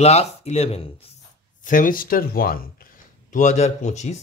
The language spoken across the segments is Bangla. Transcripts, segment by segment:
ক্লাস 11 সেমিস্টার 1 2025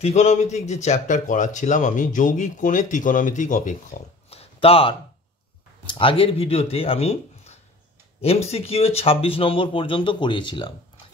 ত্রিকোণমিতিক যে চ্যাপ্টার করাচ্ছিলাম আমি যৌগিক কোণের ত্রিকোণমিতিক অপেক্ষক, তার আগের ভিডিওতে আমি এমসিকিউ এর 26 নম্বর পর্যন্ত করিয়েছিলাম।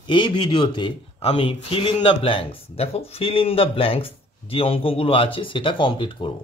এই ভিডিওতে আমি ফিল ইন দ্য ব্ল্যাঙ্কস, দেখো ফিল ইন দ্য ব্ল্যাঙ্কস যে অঙ্কগুলো আছে সেটা কমপ্লিট করব।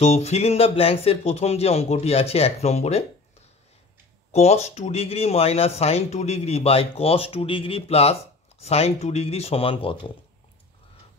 তো ফিল ইন দ্য ব্ল্যাঙ্কসের প্রথম যে অঙ্কটি আছে 1 নম্বরে, cos 2 degree minus sine 2 degree by cos 2 degree plus sine 2 degree সমান কত?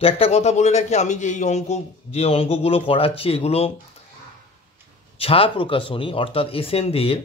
তো একটা কথা বলে রাখি, আমি যে অঙ্কগুলো করাচ্ছি এগুলো ছায়া প্রকাশনী অর্থাৎ এসএনদের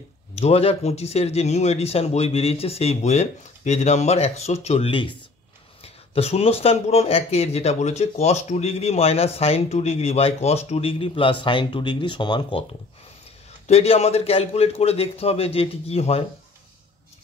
2025-এর যে নিউ এডিশন বই বেরিয়েছে সেই বইয়ের পেজ নাম্বার 140। তো শূন্যস্থান পূরণ 1-এর যেটা বলেছে cos 2 degree minus sine 2 degree by cos 2 degree plus sine 2 degree সমান কত? তো এটি আমাদের ক্যালকুলেট করে দেখতে হবে যে এটি কী হয়।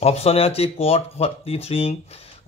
অপশানে আছে cot 43,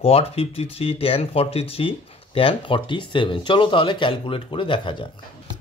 cot 53, tan 43, tan 47। চলো তাহলে ক্যালকুলেট করে দেখা যাক।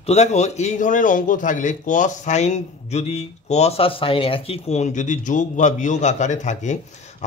তো দেখো এই ধরনের অঙ্ক থাকলে cos সাইন, যদি cos আর সাইন একই কোণ যদি যোগ বা বিয়োগ আকারে থাকে,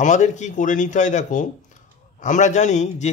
আমাদের কি করে নিতে হয়? দেখো আমরা জানি যে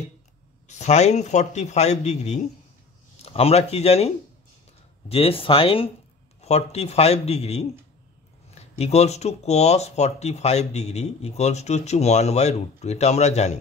সাইন 45 ডিগ্রি, আমরা কি জানি যে sine 45 degree equals to cos 45 degree equals to হচ্ছে 1/√2। এটা আমরা জানি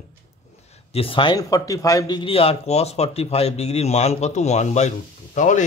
যে সাইন 45 ডিগ্রি আর cos 45 ডিগ্রির মান কত? 1/√2। তাহলে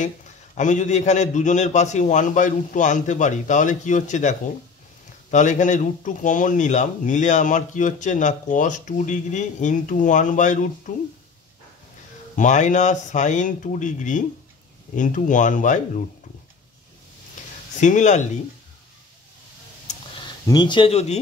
আমি যদি এখানে দুজনের পাশে 1/√2 আনতে পারি তাহলে কি হচ্ছে দেখো, তাহলে এখানে √2 কমন নিলে আমার কি হচ্ছে না cos 2 degree into 1/√2 minus sine 2 degree into 1/√2। Similarly নিচে যদি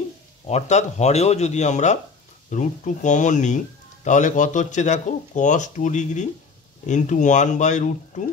অর্থাৎ হরেও যদি আমরা √2 কমন নিই তাহলে কত হচ্ছে দেখো cos 2 degree into 1/√2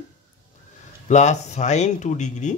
plus sine 2 degree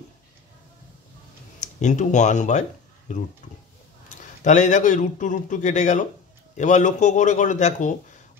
into 1/√2। তাহলে এই দেখো এই √2 কেটে গেল। এবার লক্ষ্য করে দেখো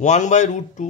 1/√2,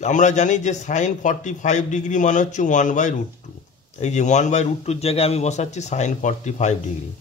আমরা জানি যে সাইন 45 ডিগ্রি মানে হচ্ছে 1/√2। এই যে 1/√2-র জায়গায় আমি বসাচ্ছি sine 45 degree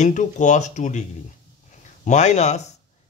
into cos 2 degree minus,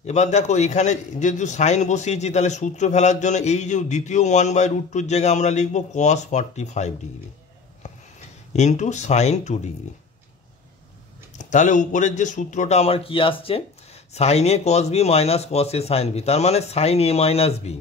এবার দেখো এখানে যেহেতু সাইন বসিয়েছি তাহলে সূত্র ফেলার জন্য এই যে দ্বিতীয় 1/√2-র জায়গায় আমরা লিখব cos 45 degree into sign 2 degree. তাহলে উপরের যে সূত্রটা আমার কি আসছে, sign A cos B minus cos A sine B, তার মানে সাইন এ মাইনাস বি।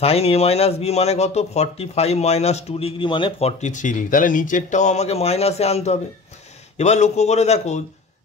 সাইন এ মাইনাস বি মানে কত? 45 মাইনাস 2 ডিগ্রি মানে 43 ডিগ্রি। তাহলে নিচেরটাও আমাকে মাইনাসে আনতে হবে। এবার লক্ষ্য করে দেখো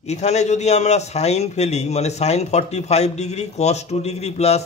এখানে যদি আমরা সাইন ফেলি মানে sine 45 degree cos 2 degree plus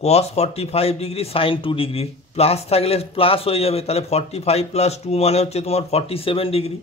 cos 45 degree sine 2 degree, plus থাকলে প্লাস হয়ে যাবে, তাহলে 45 প্লাস 2 মানে হচ্ছে তোমার 47 ডিগ্রি,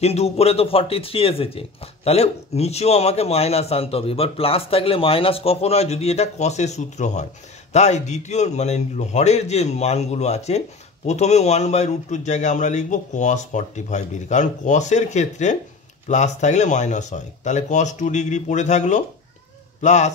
কিন্তু উপরে তো 43 এসেছে, তাহলে নিচেও আমাকে মাইনাস আনতে হবে। এবার প্লাস থাকলে মাইনাস কখন হয়? যদি এটা কসের সূত্র হয়। তাই দ্বিতীয় মানে হরের যে মানগুলো আছে প্রথমে 1/√2-র জায়গায় আমরা লিখব cos 45 ডিগ্রি, কারণ কসের ক্ষেত্রে প্লাস থাকলে মাইনাস হয়। তাহলে cos 2 ডিগ্রি পড়ে থাকলো প্লাস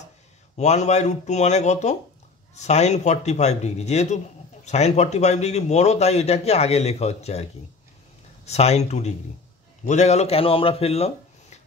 1/√2 মানে কত? Sine 45 degree. যেহেতু সাইন 45 ডিগ্রি বড় তাই এটাকে আগে লেখা হচ্ছে আর কি, সাইন 2 ডিগ্রি। বোঝা গেল কেন আমরা ফেললাম?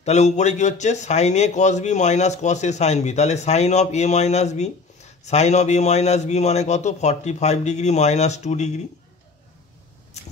তাহলে উপরে কি হচ্ছে sine A cos B minus cos A sine B, তাহলে sine of A minus B, sine of A minus B মানে কত? 45 degree minus 2 degree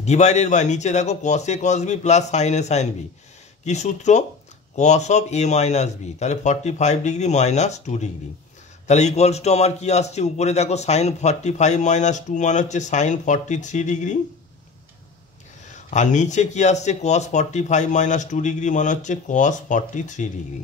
divided by নিচে দেখো cos A cos B plus sine A sine B, কি সূত্র? cos of A minus B, তাহলে 45 ডিগ্রি মাইনাস 2 ডিগ্রি। তাহলে ইকুয়ালস টু আমার কি আসছে? উপরে দেখো সাইন 45 মাইনাস 2 মানে হচ্ছে সাইন 43 ডিগ্রি, আর নিচে কি আসছে? cos 45 মাইনাস 2 ডিগ্রি মানে হচ্ছে cos 43 ডিগ্রি।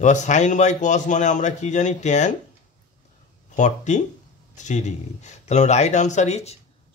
এবার সাইন বাই cos মানে আমরা কি জানি? tan 43 degree. তাহলে রাইট আনসার ইজ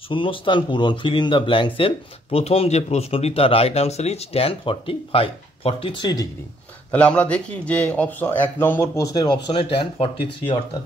শূন্যস্থান পূরণ ফিল ইন দ্য ব্ল্যাঙ্কসের প্রথম যে প্রশ্নটি তার right answer is tan 43 degree. তাহলে আমরা দেখি যে অপশন 1 নম্বর প্রশ্নের অপশনে tan 43 অর্থাৎ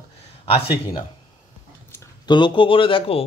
আছে কি না। তো লক্ষ্য করে দেখো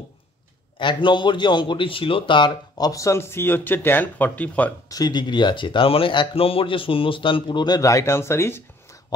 1 নম্বর যে অঙ্কটি ছিল তার অপশান সি হচ্ছে tan 43 ডিগ্রি আছে, তার মানে 1 নম্বর যে শূন্যস্থান পূরণের right answer is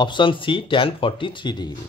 option C tan 43 degree.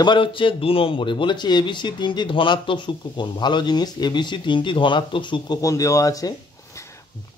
এবার হচ্ছে 2 নম্বরে বলেছে এবিসি 3টি ধনাত্মক সূক্ষ্মকোণ। ভালো জিনিস, এবিসি 3টি ধনাত্মক সূক্ষ্মকোণ দেওয়া আছে।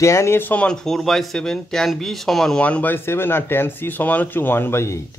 tan a সমান 4/7, tan b সমান 1/7 আর tan c সমান হচ্ছে 1/8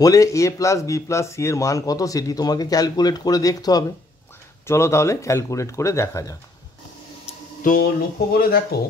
হলে এ প্লাস বি প্লাস সি এর মান কত সেটি তোমাকে ক্যালকুলেট করে দেখতে হবে। চলো তাহলে ক্যালকুলেট করে দেখা যাক। তো লক্ষ্য করে দেখো,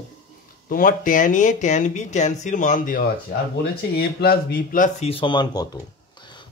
তোমার tan A tan B tan সির মান দেওয়া আছে আর বলেছে A plus B plus C সমান কত।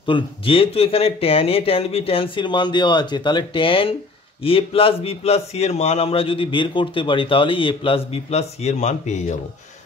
তো যেহেতু এখানে tan A tan B tan সির মান দেওয়া আছে, তাহলে tan A plus B plus C এর মান আমরা যদি বের করতে পারি তাহলে A plus B plus C এর মান পেয়ে যাব।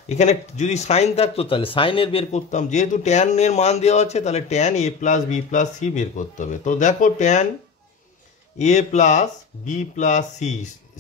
এখানে যদি সাইন থাকতো তাহলে সাইনের বের করতাম, যেহেতু ট্যান এর মান দেওয়া আছে তাহলে tan A plus B plus C বের করতে হবে। তো দেখো tan A plus B plus C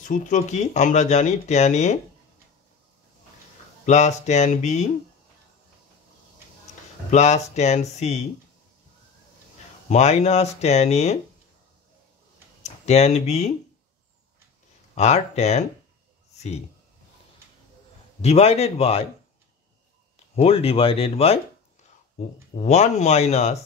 সূত্র কি আমরা জানি, tan A plus tan B plus tan C minus tan A tan B আর tan C divided by whole divided by 1 minus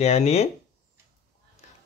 tan A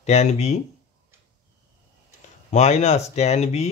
tan B minus tan B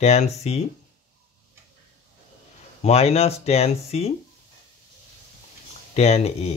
tan C minus tan C tan A.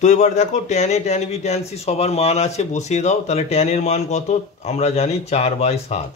তো এবার দেখো tan A tan B tan C সবার মান আছে, বসিয়ে দাও। তাহলে ট্যান এর মান কত আমরা জানি 4/7,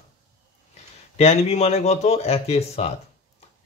ট্যান বি মানে কত 1/7,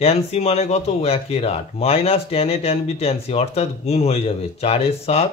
ট্যান সি মানে কত 1/8, minus tan A tan B tan C অর্থাৎ গুণ হয়ে যাবে 4/7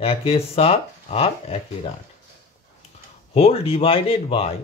1/7 আর 1/8 whole divided by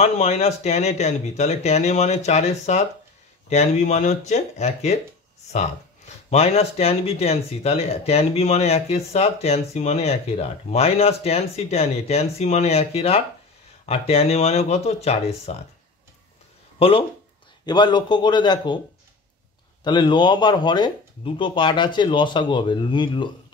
1 minus tan A tan B. তাহলে ট্যান এ মানে 4/7, ট্যান বি মানে হচ্ছে 1/7, minus tan B tan C, তাহলে ট্যান বি মানে 1/7, ট্যান সি মানে 1/8, minus tan C tan A, tan C মানে 1/8 আর ট্যান এ মানে কত 4/7 হলো। এবার লক্ষ্য করে দেখো, তাহলে লব আর হরে দুটো পার্ট আছে, লসাগু হবে।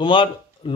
তোমার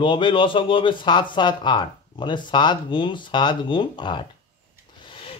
লবে লসাগু হবে 7 7 8, মানে 7 গুণ 7 গুণ 8।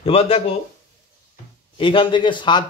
এবার দেখো এখান থেকে 7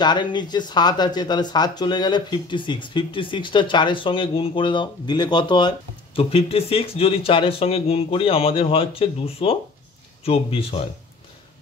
4-এর নিচে 7 আছে, তাহলে 7 চলে গেলে 56, 56টা 4-এর সঙ্গে গুণ করে দাও, দিলে কত হয়। তো 56 যদি 4-এর সঙ্গে গুণ করি আমাদের হয় হচ্ছে 224 হয়,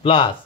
প্লাস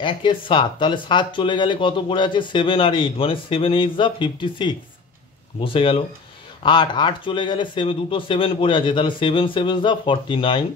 1/7, তাহলে 7 চলে গেলে কত পড়ে আছে 7 আর 8, মানে 7 8 যা 56 বসে গেল। 8 চলে গেলে 7 দুটো 7 পড়ে আছে, তাহলে 7 7 যা 49,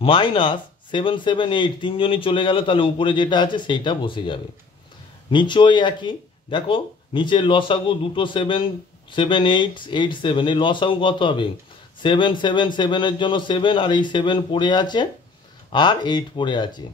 মাইনাস 7 7 8 তিনজনই চলে গেল, তাহলে উপরে যেটা আছে সেইটা বসে যাবে। নিচেও একই, দেখো নিচের লসাগু দুটো 7 7 8 8 7, এই লসাগু কত হবে 7 7 7-এর জন্য 7 আর এই 7 পড়ে আছে আর 8 পড়ে আছে।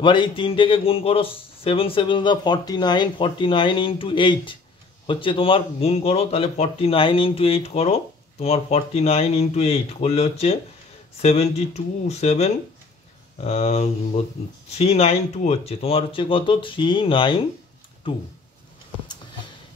এবার এই তিনটেকে গুণ করো, 7 7 দা 49, 49 ইন্টু 8 হচ্ছে তোমার গুণ করো, তাহলে 49 ইন্টু 8 করো, তোমার 49 ইন্টু 8 করলে হচ্ছে 392 হচ্ছে, তোমার হচ্ছে কত 392।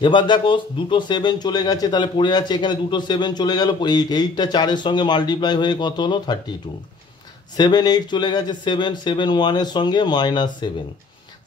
এবার দেখো দুটো 7 চলে গেছে, তাহলে পড়ে আছে এখানে দুটো 7 চলে গেল, 8টা 4-এর সঙ্গে মাল্টিপ্লাই হয়ে কত হলো 32। 7 8 চলে গেছে 7 7 1-এর সঙ্গে -7,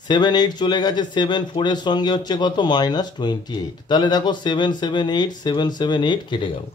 7 8 চলে গেছে 7 4-এর সঙ্গে হচ্ছে কত -28। তাহলে দেখো 7 7 8 7 7 8 কেটে গেল।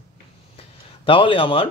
তাহলে আমার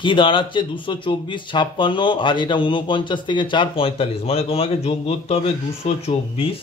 কি দাঁড়াচ্ছে 224 56 আর এটা 49 থেকে 4 45, মানে তোমাকে যোগ করতে হবে 224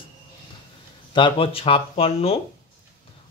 তারপর 56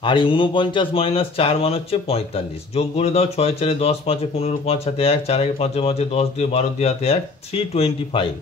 আর এই 49 মাইনাস 4 মান হচ্ছে 45, যোগ করে দাও 6 4 10 5 15 5 হাতে 1 4 5 5 10 2 12 2 হাতে 1 325।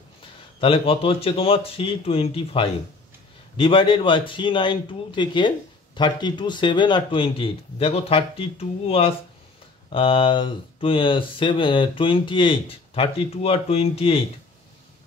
তাহলে কত হচ্ছে তোমার 325 ডিভাইডেড বাই 392 থেকে 32 7 আর 28, দেখো 32 আর 28 32 আর 28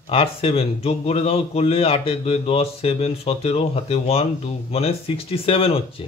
আর 7 যোগ করে দাও, করলে 8 2 10 7 17 হাতে 1 2 মানে 67 হচ্ছে।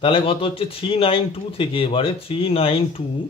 তাহলে কত হচ্ছে 392 থেকে, এবারে 392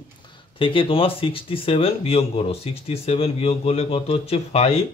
থেকে তোমার 67 বিয়োগ করো, 67 বিয়োগ করলে কত হচ্ছে 5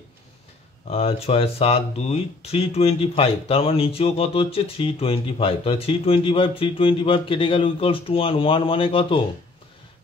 6 7 2 325, তার মানে নিচেও কত হচ্ছে 325। তাহলে 325 কেটে গেল ইকুয়ালস টু 1, 1 মানে কত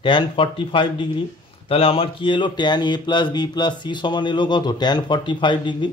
tan 45 ডিগ্রি। তাহলে আমার কি এলো tan a plus B plus C সমান এলো কত tan 45 ডিগ্রি।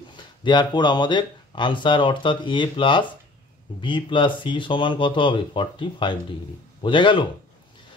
দেয়ারপর আমাদের আনসার অর্থাৎ a plus B plus C সমান কত হবে 45 ডিগ্রি। বোঝা গেল?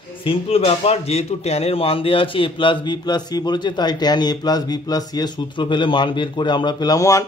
সিম্পল ব্যাপার, যেহেতু tan এর মান দেওয়া আছে a plus B plus C বলেছে, তাই tan a plus B plus C এর সূত্র ফেলে মান বের করে আমরা পেলাম 1।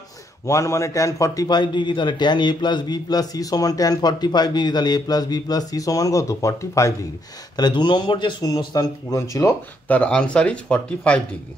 1 মানে tan 45 ডিগ্রি, তাহলে tan a plus B plus C সমান tan 45 ডিগ্রি, তাহলে a plus B plus C সমান কত 45 ডিগ্রি। তাহলে 2 নম্বর যে শূন্যস্থান পূরণ ছিল তার আনসার ইজ 45 ডিগ্রি।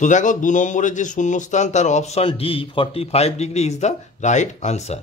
তো দেখো 2 নম্বরের যে শূন্যস্থান তার option D 45 degree is the right answer.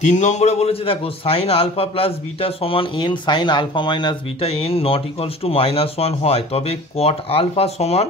3 নম্বরে বলেছে দেখো সাইন আলফা প্লাস বিটা সমান n sine alpha minus beta n not equals to -1 হয় তবে কট আলফা সমান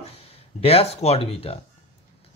ড্যাশ কট বিটা।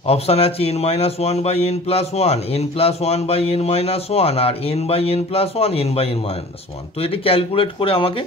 অপশান আছে n-1/n+1, n+1/n-1 আর n/n+1, n/n-1। তো এটি ক্যালকুলেট করে আমাকে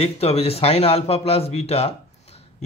দেখতে হবে যে sine alpha plus beta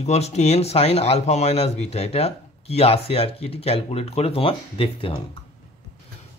equals to n sine alpha minus beta, এটা কি আসে আর কি, এটি ক্যালকুলেট করে তোমার দেখতে হবে।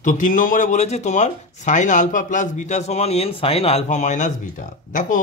তো 3 নম্বরে বলেছে তোমার সাইন আলফা প্লাস বিটা সমান n sine alpha minus beta. দেখো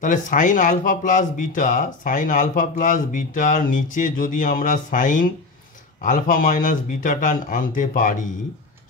তাহলে সাইন আলফা প্লাস বিটার নিচে যদি আমরা সাইন আলফা মাইনাস বিটাটা আনতে পারি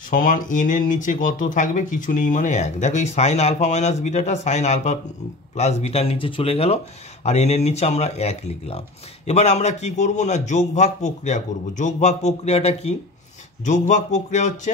সমান এন এর নিচে কত থাকবে, কিছু নেই মানে 1। দেখো এই সাইন আলফা মাইনাস বিটাটা সাইন আলফা প্লাস বিটার নিচে চলে গেল আর এন এর নিচে আমরা 1 লিখলাম। এবার আমরা কি করব না যোগভাগ প্রক্রিয়া করব। যোগভাগ প্রক্রিয়াটা কি, যোগভাগ প্রক্রিয়া হচ্ছে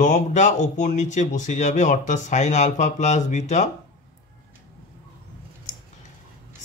লবটা ওপর নিচে বসে যাবে, অর্থাৎ sine alpha plus beta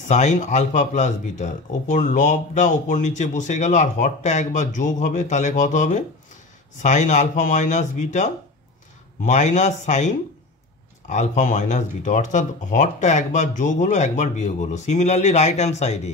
sine alpha plus বিটার ওপর লবটা ওপর নিচে বসে গেল আর হরটা একবার যোগ হবে, তাহলে কত হবে sine alpha minus beta minus sine alpha minus beta, অর্থাৎ হরটা একবার যোগ হলো একবার বিয়োগ হলো। সিমিলারলি রাইট হ্যান্ড সাইডে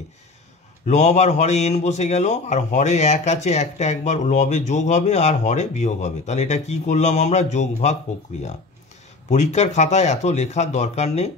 লব আর হরে এন বসে গেল আর হরে 1 আছে, একটা একবার লবে যোগ হবে আর হরে বিয়োগ হবে। তাহলে এটা কি করলাম আমরা যোগভাগ প্রক্রিয়া। পরীক্ষার খাতায় এত লেখার দরকার নেই,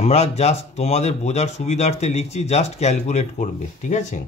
আমরা জাস্ট তোমাদের বোঝার সুবিধার্থে লিখছি, জাস্ট ক্যালকুলেট করবে, ঠিক আছে।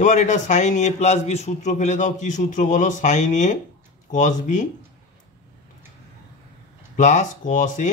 এবার এটা সাইন এ প্লাস বি সূত্র ফেলে দাও। কি সূত্র বলো, sine A cos B plus cos A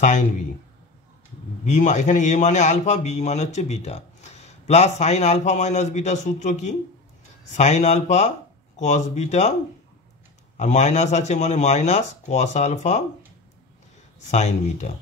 sine B, B এখানে এ মানে আলফা, বি মানে হচ্ছে beta, plus sine alpha minus beta সূত্র কি সাইন আলফা কস বিটা আর মাইনাস আছে মানে minus cos alpha sine beta.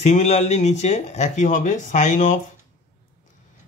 Similarly নিচে একই হবে sine of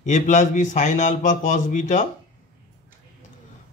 A plus B sine alpha cos beta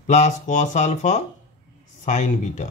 plus cos alpha sine beta.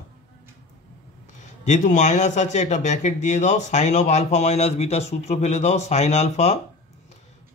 যেহেতু মাইনাস আছে একটা ব্র্যাকেট দিয়ে দাও, sine of alpha minus beta সূত্র ফেলে দাও sine alpha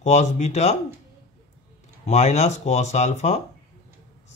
cos beta minus cos alpha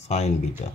sine beta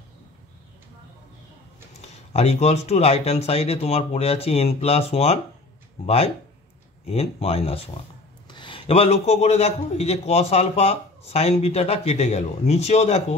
আর ইকুয়ালস টু রাইট হ্যান্ড সাইডে তোমার পড়ে আছে n+1/n-1। এবার লক্ষ্য করে দেখো এই যে কস আলফা সাইন বিটাটা কেটে গেল, নিচেও দেখো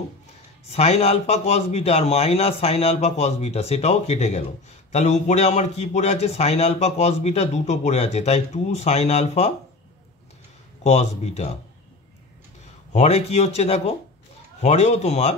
সাইন আলফা কস বিটা আর minus sine alpha cos beta সেটাও কেটে গেল। তাহলে উপরে আমার কি পড়ে আছে সাইন আলফা কস বিটা দুটো পড়ে আছে, তাই 2 সাইন আলফা কস বিটা। হরে কি হচ্ছে দেখো, হরেও তোমার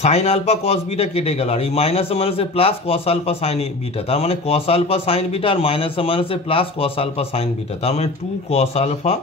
সাইন আলফা কস বিটা কেটে গেল আর এই মাইনাসে মাইনাসে plus cos alpha sine beta, তার মানে কস আলফা সাইন বিটা আর মাইনাসে মাইনাসে plus cos alpha sine beta, তার মানে 2 cos alpha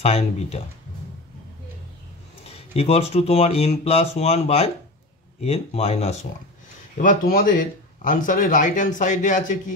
sine beta equals to তোমার n+1/n-1। এবার তোমাদের আনসারের রাইট হ্যান্ড সাইডে আছে কি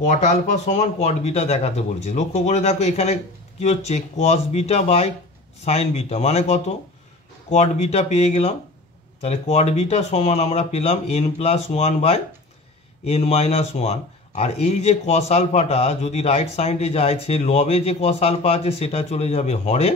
কট আলফা সমান কট বিটা দেখাতে বলছে। লক্ষ্য করে দেখো এখানে কি হচ্ছে cos beta by sine beta মানে কত কট বিটা পেয়ে গেলাম, তাহলে কট বিটা সমান আমরা পেলাম n+1/n-1 আর এই যে কস আলফাটা যদি রাইট সাইডে যায় সে লবে যে কস আলফা আছে সেটা চলে যাবে হরে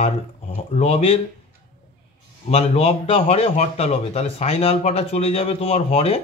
আর লবের মানে লবটা হরে হরটা লবে, তাহলে সাইন আলফাটা চলে যাবে তোমার হরে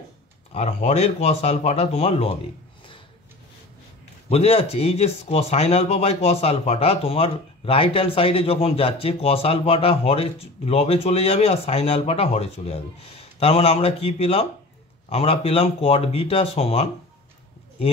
আর হরের কস আলফাটা তোমার লবে। বোঝা যাচ্ছে এই যে সাইন আলফা বাই কস আলফাটা তোমার রাইট হ্যান্ড সাইডে যখন যাচ্ছে কস আলফাটা হরে লবে চলে যাবে আর সাইন আলফাটা হরে চলে যাবে। তার মানে আমরা কি পেলাম, আমরা পেলাম কট বিটা সমান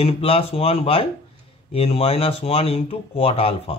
n+1/n-1 ইন্টু কট আলফা।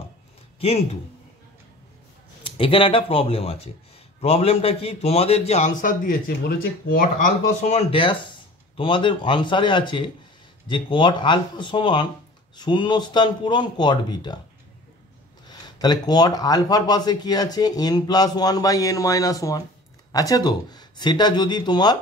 কিন্তু এখানে একটা প্রবলেম আছে, প্রবলেমটা কি তোমাদের যে আনসার দিয়েছে বলেছে কট আলফা সমান ড্যাশ, তোমাদের আনসারে আছে যে কট আলফা সমান শূন্যস্থান পূরণ কট বিটা। তাহলে কট আলফার পাশে কি আছে n+1/n-1 আছে, তো সেটা যদি তোমার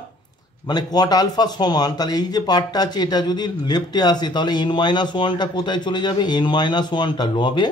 মানে কট আলফা সমান তাহলে এই যে পার্টটা আছে এটা যদি লেফটে আসে তাহলে n-1টা কোথায় চলে যাবে, n-1টা লবে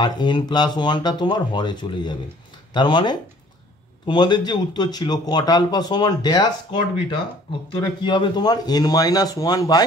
আর n প্লাস ওয়ানটা তোমার হরে চলে যাবে। তার মানে তোমাদের যে উত্তর ছিল কট আলফা সমান ড্যাশ কট বিটা, উত্তরে কি হবে তোমার n minus one by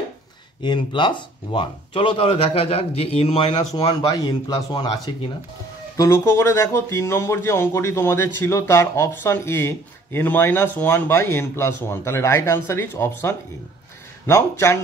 n plus one. চলো তাহলে দেখা যাক যে n minus one by n plus one আছে কিনা। তো লক্ষ্য করে দেখো 3 নম্বর যে অঙ্কটি তোমাদের ছিল তার option A n minus one by n plus one, তাহলে right answer is option A. Now 4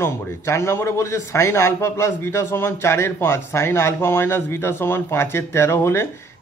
নম্বরে বলেছে সাইন আলফা প্লাস বিটা সমান 4-এর 5, সাইন আলফা মাইনাস বিটা সমান 5-এর 13 হলে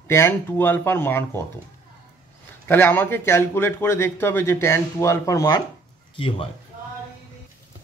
ট্যান 2 আলফার মান কত? তাহলে আমাকে ক্যালকুলেট করে দেখতে হবে যে ট্যান 2 আলফার মান কি হয়।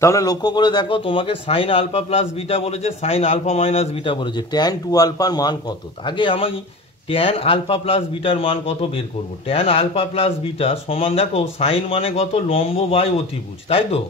তাহলে লক্ষ্য করে দেখো তোমাকে সাইন আলফা প্লাস বিটা বলেছে, সাইন আলফা মাইনাস বিটা বলেছে, ট্যান 2 আলফার মান কত? আগে আমাকে ট্যান আলফা প্লাস বিটার মান কত বের করব। ট্যান আলফা প্লাস বিটা সমান দেখো সাইন মানে কত লম্ব বাই অতিভুজ, তাই তো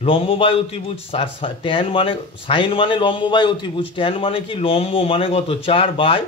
লম্ব বাই অতিভুজ, আর ট্যান মানে সাইন মানে লম্ব বাই অতিভুজ, ট্যান মানে কি লম্ব মানে কত 4 বাই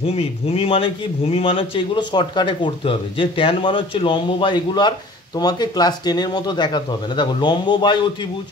ভূমি, ভূমি মানে কি ভূমি মানে হচ্ছে এগুলো শর্টকাটে করতে হবে, যে ট্যান মানে হচ্ছে লম্ব বাই, এগুলো আর তোমাকে ক্লাস 10-এর মতো দেখাতে হবে না। দেখো লম্ব বাই অতিভুজ,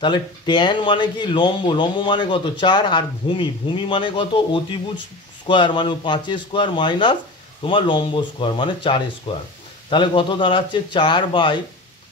তাহলে ট্যান মানে কি লম্ব, লম্ব মানে কত 4, আর ভূমি, ভূমি মানে কত অতিভুজ স্কোয়ার মানে 5 স্কোয়ার মাইনাস তোমার লম্ব স্কোয়ার মানে 4 স্কোয়ার, তাহলে কত দাঁড়াচ্ছে 4 বাই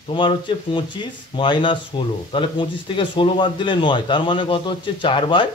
তোমার হচ্ছে 25 মাইনাস 16, তাহলে 25 থেকে 16 বাদ দিলে 9, তার মানে কত হচ্ছে 4 বাই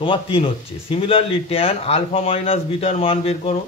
তোমার 3 হচ্ছে। সিমিলারলি ট্যান আলফা মাইনাস বিটার মান বের করো।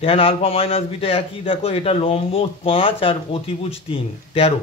ট্যান আলফা মাইনাস বিটা একই, দেখো এটা লম্ব 5 আর অতিভুজ 3 13,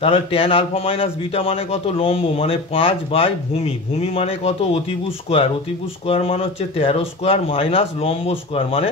তাহলে ট্যান আলফা মাইনাস বিটা মানে কত লম্ব মানে 5 বাই ভূমি, ভূমি মানে কত অতিভুজ স্কোয়ার, অতিভুজ স্কোয়ার মানে হচ্ছে 13 স্কোয়ার মাইনাস লম্ব স্কোয়ার মানে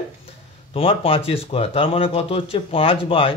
তোমার 5 স্কোয়ার, তার মানে কত হচ্ছে 5 বাই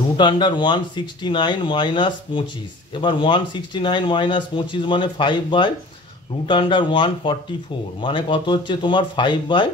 রুট আন্ডার 169 মাইনাস 25, এবার 169 মাইনাস 25 মানে 5 বাই রুট আন্ডার 144 মানে কত হচ্ছে তোমার 5 বাই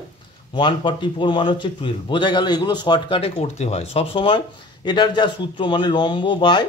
144 মানে হচ্ছে 12। বোঝা গেল এগুলো শর্টকাটে করতে হয় সব সময়, এটার যা সূত্র মানে লম্ব বাই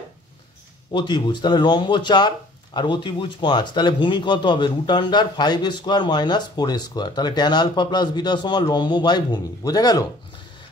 অতিভুজ, তাহলে লম্ব 4 আর অতিভুজ 5, তাহলে ভূমি কত হবে root under 5 square minus 4 square, তাহলে ট্যান আলফা প্লাস বিটা সমান লম্ব বাই ভূমি। বোঝা গেল?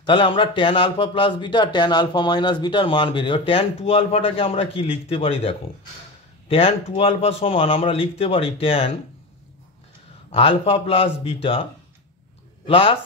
তাহলে আমরা tan alpha plus beta tan alpha minus বিটার মান বেরিয়ে, ট্যান 2 আলফাটাকে আমরা কি লিখতে পারি দেখো, ট্যান 2 আলফা সমান আমরা লিখতে পারি tan alpha plus beta plus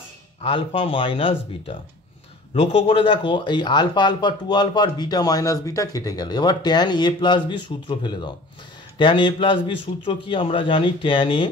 alpha minus beta. লক্ষ্য করে দেখো এই আলফা আলফা 2 আলফা আর বিটা মাইনাস বিটা কেটে গেল, এবার ট্যান এ প্লাস বি সূত্র ফেলে দাও। ট্যান এ প্লাস বি সূত্র কি আমরা জানি, ট্যান এ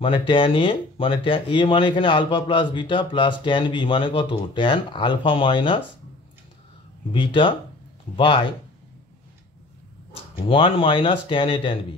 মানে ট্যান এ মানে ট্যান এ মানে এখানে alpha plus beta plus tan B মানে কত tan alpha minus beta by 1 minus tan A tan B.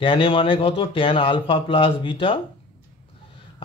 Tan A মানে কত ট্যান আলফা প্লাস বিটা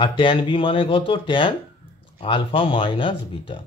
আর ট্যান বি মানে কত ট্যান আলফা মাইনাস বিটা।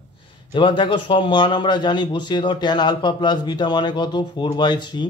এবার দেখো সব মান আমরা জানি, বসিয়ে দাও। ট্যান আলফা প্লাস বিটা মানে কত 4/3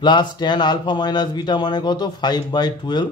plus tan alpha minus beta মানে কত 5/12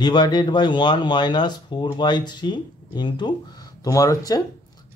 ডিভাইডেড বাই 1 মাইনাস 4/3 ইন্টু তোমার হচ্ছে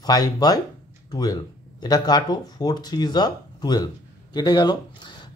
5/12। এটা কাটো, 4 3 যা 12 কেটে গেল।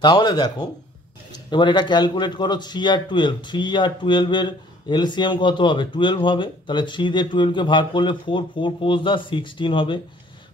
তাহলে দেখো এবার এটা ক্যালকুলেট করো, 3 আর 12, 3 আর 12-এর এলসিএম কত হবে 12 হবে, তাহলে 3 দিয়ে 12কে ভাগ করলে 4 4 4 যা 16 হবে,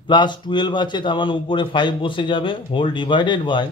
প্লাস 12 আছে তার মানে উপরে 5 বসে যাবে, হোল ডিভাইডেড বাই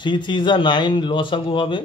3 3 যা 9 লসাগু হবে,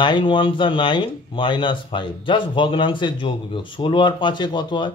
9 1 যা 9 মাইনাস 5, জাস্ট ভগ্নাংশের যোগ বিয়োগ। 16 আর 5-এ কত হয়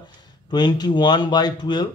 21/12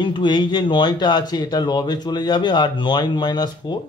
ইন্টু এই যে 9টা আছে এটা লবে চলে যাবে, আর 9 মাইনাস 4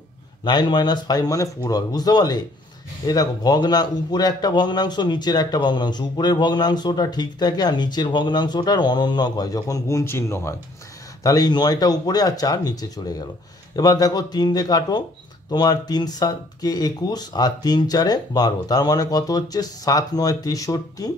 9 মাইনাস 5 মানে 4 হবে। বুঝতে পারলে? এই দেখো উপরে একটা ভগ্নাংশ নিচের একটা ভগ্নাংশ, উপরের ভগ্নাংশটা ঠিক থাকে আর নিচের ভগ্নাংশটার অনন্যক হয় যখন গুণ চিহ্ন হয়, তাহলে এই 9টা উপরে আর 4 নিচে চলে গেল। এবার দেখো 3 দিয়ে কাটো, তোমার 3 7 21 আর 3 4 12, তার মানে কত হচ্ছে 7 9 63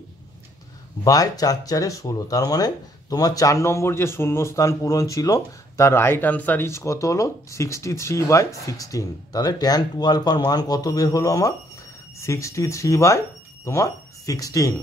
বাই 4 4 16, তার মানে তোমার 4 নম্বর যে শূন্যস্থান পূরণ ছিল তার রাইট আনসার ইজ কত হলো 63/16। তাহলে ট্যান 2 আলফার মান কত বের হলো আমার 63/16।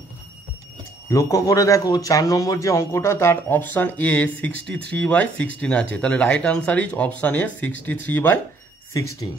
লক্ষ্য করে দেখো 4 নম্বর যে অঙ্কটা তার অপশান এ 63/16 আছে, তাহলে রাইট আনসার ইজ অপশান এ 63/16।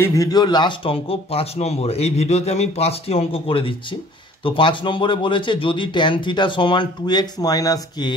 এই ভিডিওর লাস্ট অঙ্ক 5 নম্বর, এই ভিডিওতে আমি 5টি অঙ্ক করে দিচ্ছি। তো 5 নম্বরে বলেছে যদি ট্যান থিটা সমান 2x minus k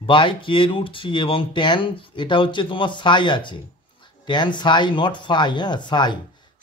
by k root 3 এবং ট্যান এটা হচ্ছে তোমার সাই আছে, ট্যান সাই নট ফাই, হ্যাঁ সাই,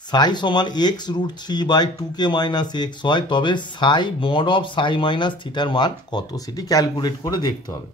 সাই সমান x root three by two k minus x হয়, তবে সাই মড অফ সাই মাইনাস থিটার মান কত সেটি ক্যালকুলেট করে দেখতে হবে।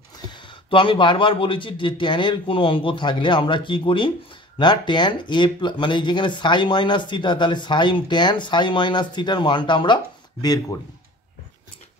তো আমি বারবার বলেছি যে ট্যানের কোনো অঙ্ক থাকলে আমরা কি করি না, ট্যান এ মানে যেখানে সাই মাইনাস থিটা, তাহলে ট্যান সাই মাইনাস থিটার মানটা আমরা বের করি।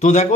তো দেখো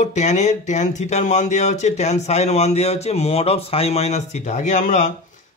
ট্যান থিটার মান দেওয়া হচ্ছে, ট্যান সাইয়ের মান দেওয়া হচ্ছে mod of Sai minus theta. আগে আমরা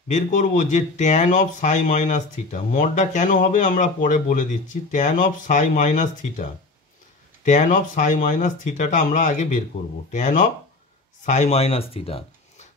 বের করব যে tan of Sai minus theta, মডটা কেন হবে আমরা পরে বলে দিচ্ছি। Tan of Sai minus theta, tan of Sai minus থিটাটা আমরা আগে বের করব, tan of Sai minus theta.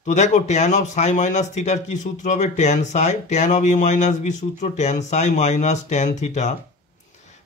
তো দেখো ট্যান অফ সাই মাইনাস থিটার কি সূত্র হবে, tan psi, tan of A minus B সূত্র tan psi minus tan theta,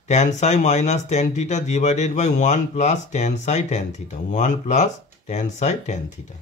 tan psi minus tan theta divided by 1 plus tan psi tan theta, 1 plus tan psi tan theta.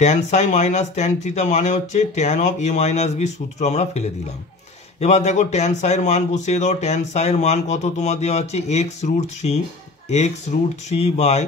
Tan psi minus tan theta মানে হচ্ছে tan of A minus B সূত্র আমরা ফেলে দিলাম। এবার দেখো ট্যান সাইয়ের মান বসিয়ে দাও, ট্যান সাইয়ের মান কত তোমার দেওয়া হচ্ছে এক্স রুট থ্রি বাই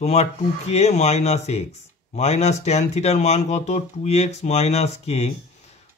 তোমার 2k minus x, minus tan থিটার মান কত 2x minus k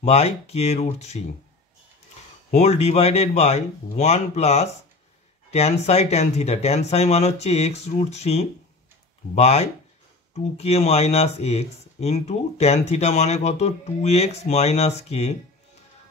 by k root three whole divided by 1 plus tan psi tan theta, tan psi মান হচ্ছে x root three by 2k minus x into tan theta মানে কত 2x minus k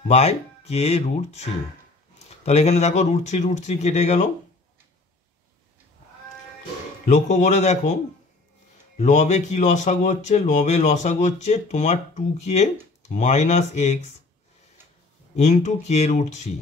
by k root three. তাহলে এখানে দেখো রুট থ্রি কেটে গেল। লক্ষ্য করে দেখো লবে কি লসাগু হচ্ছে, লবে লসাগু হচ্ছে তোমার 2k minus x into k root three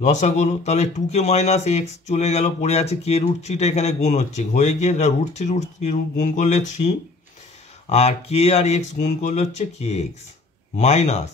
লসাগু। তাহলে 2k মাইনাস এক্স চলে গেল, পড়ে আছে কে রুট থ্রিটা এখানে গুণ হচ্ছে, হয়ে গিয়ে রুট থ্রি গুণ করলে 3 আর কে আর এক্স গুণ করলে হচ্ছে কে এক্স মাইনাস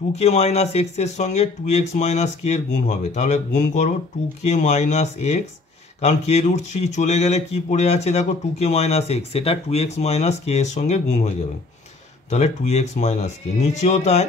2k মাইনাস এক্সের সঙ্গে 2x মাইনাস কে এর গুণ হবে, তাহলে গুণ করো 2k মাইনাস এক্স, কারণ কে রুট থ্রি চলে গেলে কি পড়ে আছে দেখো 2k মাইনাস এক্স, সেটা 2x মাইনাস কে এর সঙ্গে গুণ হয়ে যাবে, তাহলে 2x মাইনাস কে। নিচেও তাই,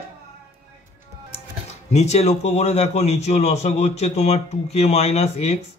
নিচে লক্ষ্য করে দেখো নিচেও লসাগু হচ্ছে তোমার 2k minus x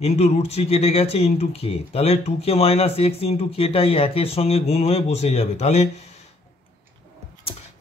into root three কেটে গেছে ইন্টু কে, তাহলে 2k মাইনাস এক্স ইন্টু কেটাই একের সঙ্গে গুণ হয়ে বসে যাবে।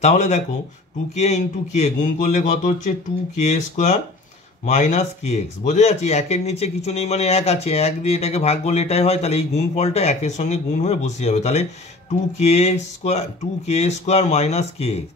তাহলে দেখো 2k ইন্টু কে গুণ করলে কত হচ্ছে 2k square minus K x, বোঝা যাচ্ছে একের নিচে কিছু নেই মানে এক আছে, এক দিয়ে এটাকে ভাগ করলে এটাই হয়, তাহলে এই গুণফলটা একের সঙ্গে গুণ হয়ে বসে যাবে, তাহলে 2k square minus K x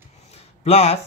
plus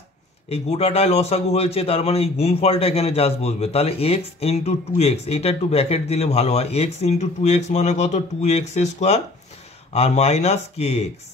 এই গোটাটায় লসাগু হয়েছে, তার মানে এই গুণফলটা এখানে জাস্ট বসবে, তাহলে এক্স ইন্টু 2x, এইটা একটু ব্র্যাকেট দিলে ভালো হয়, এক্স ইন্টু 2x মানে কত 2x স্কোয়ার আর মাইনাস কে এক্স।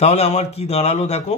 তাহলে আমার কি দাঁড়ালো দেখো,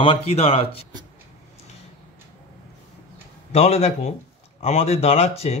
আমার কি দাঁড়াচ্ছে, তাহলে দেখো আমাদের দাঁড়াচ্ছে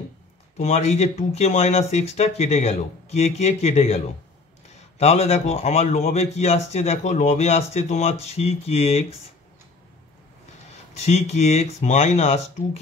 তোমার এই যে 2k মাইনাস এক্সটা কেটে গেল, কে কেটে গেল, তাহলে দেখো আমার লবে কি আসছে, দেখো লবে আসছে তোমার 3kx মাইনাস 2k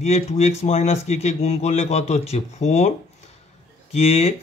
দিয়ে 2x মাইনাস কে গুণ করলে কত হচ্ছে 4kx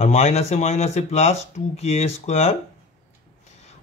আর মাইনাসে মাইনাসে প্লাস 2k স্কোয়ার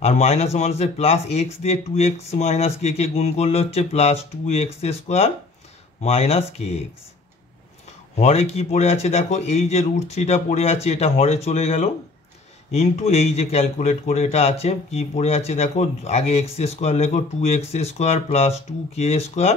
আর মাইনাসে মাইনাসে প্লাস এক্স দিয়ে 2x মাইনাস কে গুণ করলে হচ্ছে plus 2x square minus K x. হরে কি পড়ে আছে দেখো, এই যে রুট থ্রিটা পড়ে আছে এটা হরে চলে গেল ইন্টু এই যে ক্যালকুলেট করে এটা আছে কি পড়ে আছে দেখো, আগে এক্স স্কোয়ার লেখো 2x square plus 2k square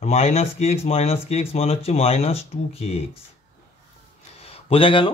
আর মাইনাস কে এক্স মানে হচ্ছে মাইনাস 2kx, বোঝা গেল।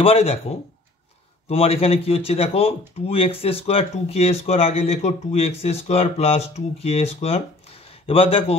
এবারে দেখো তোমার এখানে কি হচ্ছে দেখো 2x স্কোয়ার 2k স্কোয়ার আগে লেখো 2x square plus 2k square, এবার দেখো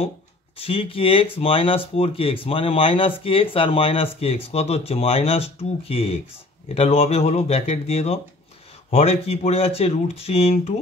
3kx মাইনাস 4kx মানে মাইনাস kx আর মাইনাস kx কত হচ্ছে মাইনাস 2kx, এটা লবে হলো ব্র্যাকেট দিয়ে দাও। হরে কি পড়ে আছে রুট থ্রি ইন্টু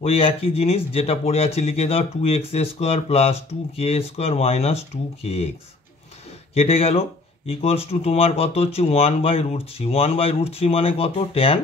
ওই একই জিনিস যেটা পড়ে আছে লিখে দাও 2x square plus 2k square minus 2kx কেটে গেল ইকুয়ালস টু তোমার কত হচ্ছে 1/√3, 1/√3 মানে কত ট্যান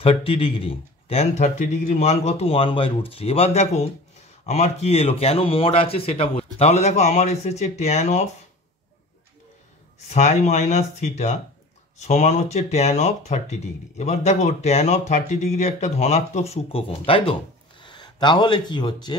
30 ডিগ্রি, ট্যান 30 ডিগ্রির মান কত 1/√3। এবার দেখো আমার কি এলো, কেন মড আছে সেটা বল, তাহলে দেখো আমার এসেছে tan of Sai minus theta সমান হচ্ছে ট্যান অফ 30 ডিগ্রি। এবার দেখো ট্যান অফ 30 ডিগ্রি একটা ধনাত্মক সূক্ষ্মকোণ, তাই তো, তাহলে কি হচ্ছে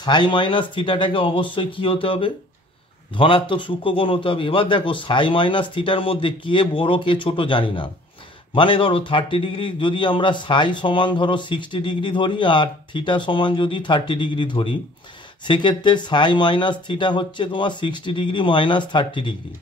সাই মাইনাস থিটাটাকে অবশ্যই কি হতে হবে ধনাত্মক সূক্ষ্মকোণ হতে হবে। এবার দেখো সাই মাইনাস থিটার মধ্যে কে বড় কে ছোট জানি না, মানে ধরো 30 ডিগ্রি যদি আমরা সাই সমান ধরো 60 ডিগ্রি ধরি আর থিটা সমান যদি 30 ডিগ্রি ধরি, সেক্ষেত্রে সাই মাইনাস থিটা হচ্ছে তোমার 60 ডিগ্রি মাইনাস 30 ডিগ্রি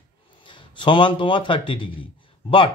সমান তোমার 30 ডিগ্রি। বাট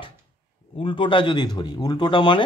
উল্টোটা যদি ধরি, উল্টোটা মানে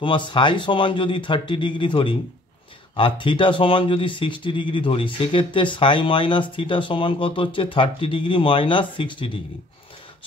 তোমার সাই সমান যদি 30 ডিগ্রি ধরি আর থিটা সমান যদি 60 ডিগ্রি ধরি, সেক্ষেত্রে সাই মাইনাস থিটা সমান কত হচ্ছে 30 ডিগ্রি মাইনাস 60 ডিগ্রি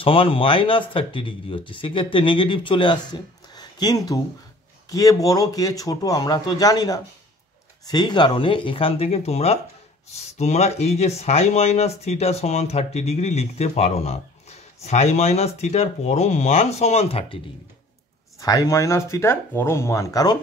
সমান মাইনাস 30 ডিগ্রি হচ্ছে। সেক্ষেত্রে নেগেটিভ চলে আসছে, কিন্তু কে বড় কে ছোট আমরা তো জানি না। সেই কারণে এখান থেকে তোমরা এই যে সাই মাইনাস থিটা সমান 30 ডিগ্রি লিখতে পারো না। সাই মাইনাস থিটার পরম মান সমান 30 ডিগ্রি, সাই মাইনাস থিটার পরম মান, কারণ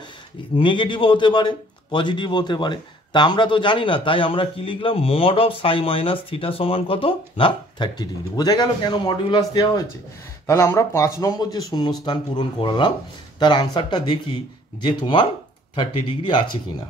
নেগেটিভও হতে পারে পজিটিভ হতে পারে, তা আমরা তো জানি না। তাই আমরা কি লিখলাম, mod of Sai minus theta সমান কত না 30 ডিগ্রি। বোঝা গেল কেন মডিউলাস দেওয়া হয়েছে। তাহলে আমরা 5 নম্বর যে শূন্যস্থান পূরণ করলাম তার আনসারটা দেখি যে তোমার 30 ডিগ্রি আছে কিনা।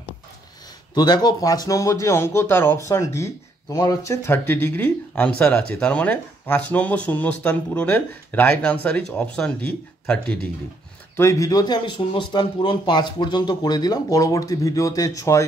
তো দেখো 5 নম্বর যে অঙ্ক তার অপশান ডি তোমার হচ্ছে 30 ডিগ্রি আনসার আছে। তার মানে 5 নম্বর শূন্যস্থান পূরণের right answer is option D 30 degree. তো এই ভিডিওতে আমি শূন্যস্থান পূরণ 5 পর্যন্ত করে দিলাম। পরবর্তী ভিডিওতে 6,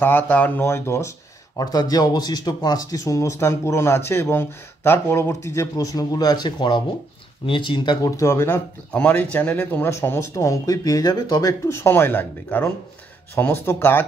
7, 8, 9, 10 অর্থাৎ যে অবশিষ্ট 5টি শূন্যস্থান পূরণ আছে এবং তার পরবর্তী যে প্রশ্নগুলো আছে করাবো, নিয়ে চিন্তা করতে হবে না। আমার এই চ্যানেলে তোমরা সমস্ত অঙ্কই পেয়ে যাবে, তবে একটু সময় লাগবে, কারণ সমস্ত কাজ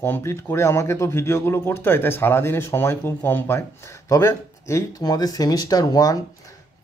কমপ্লিট করে আমাকে তো ভিডিওগুলো করতে হয়, তাই সারাদিনে সময় খুব কম পায়। তবে এই তোমাদের সেমিস্টার 1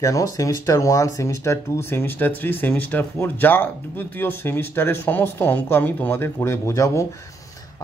কেন, সেমিস্টার 1, সেমিস্টার 2, সেমিস্টার 3, সেমিস্টার 4 যা দ্বিতীয় সেমিস্টারের সমস্ত অঙ্ক আমি তোমাদের করে বোঝাবো।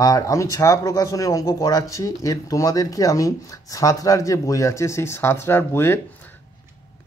আর আমি ছায়া প্রকাশনের অঙ্ক করাচ্ছি, এর তোমাদেরকে আমি সাঁতরার যে বই আছে সেই সাঁতরার বইয়ের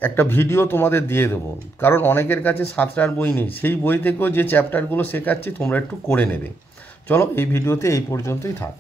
একটা ভিডিও তোমাদের দিয়ে দেবো, কারণ অনেকের কাছে সাঁতরার বই নেই। সেই বই থেকেও যে চ্যাপ্টারগুলো শেখাচ্ছি তোমরা একটু করে নেবে। চলো এই ভিডিওতে এই পর্যন্তই থাক।